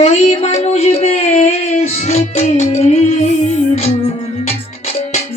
ওই মানুষ বেশকে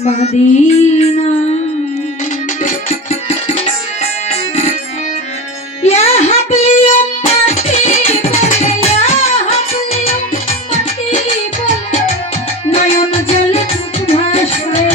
মদিনা ইয়া হাবলি উম্মতি বলে ইয়া হাবলি উম্মতি বলে নয়ন জলে মুখ ভাসায়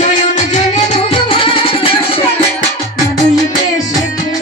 নয়ন জলে মুখ ভাসায় মানুষ বেশকে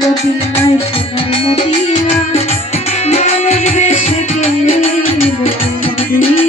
মদিনায় সোনার মদিনা মানুষ বেশকে মদিনা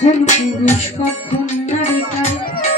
কখন পুরুষ কখন নারী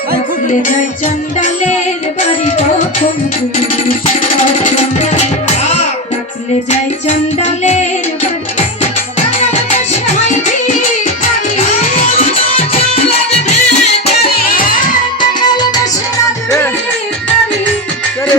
ডাকলে যায় চন্ডালের বাড়ি কখন পুরুষ কখন নারী ডাকলে যায় চন্ডালের বাড়ি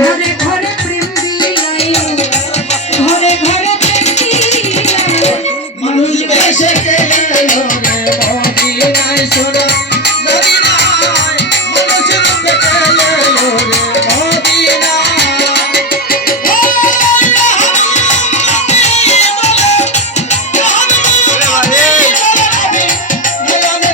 ঘরে ঘরে প্রেম দিলাই ঘরে ঘরে প্রেম দিলাই মানুষ বেশে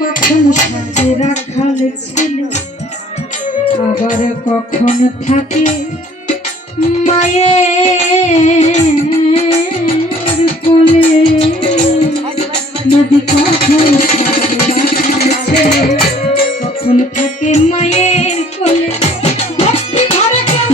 কখন সাজে রাখাল ছিল আবার কখন থাকে মায়ের কোলে নদী কখন সাজে রাখাল ছিল কখন থাকে মায়ের কোলে ভক্তি ঘরে কেউ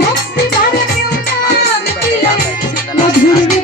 ভক্তি ঘরে কেউ মধুর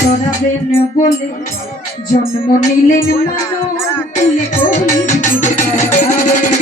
করাবেন বলে জন্ম নিলেন মানব তুলে কলির জীব করাবেন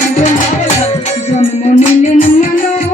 জন্ম নিলেন মানব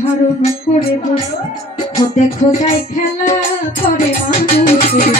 ধারণ করে বসে খোদায় খেলা করে মানুষের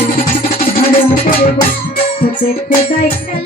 ধারণ করে বসে খোদায় খেলা